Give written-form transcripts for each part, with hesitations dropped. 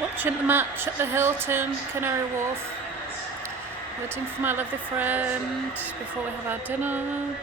Watching the match at the Hilton Canary Wharf. Waiting for my lovely friend before we have our dinner.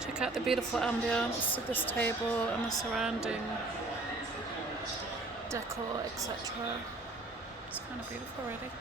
Check out the beautiful ambience of this table and the surrounding decor, etc. It's kind of beautiful already.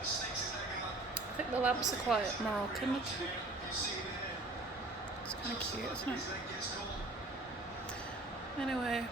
I think the lamps are quite Moroccan looking. It's kind of cute, isn't it? Anyway,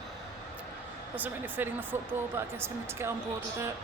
wasn't really feeling the football, but I guess we need to get on board with it.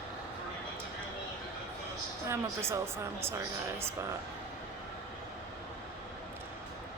I am a Brazil fan, sorry guys, but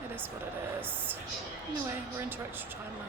it is what it is. Anyway, we're into extra time now.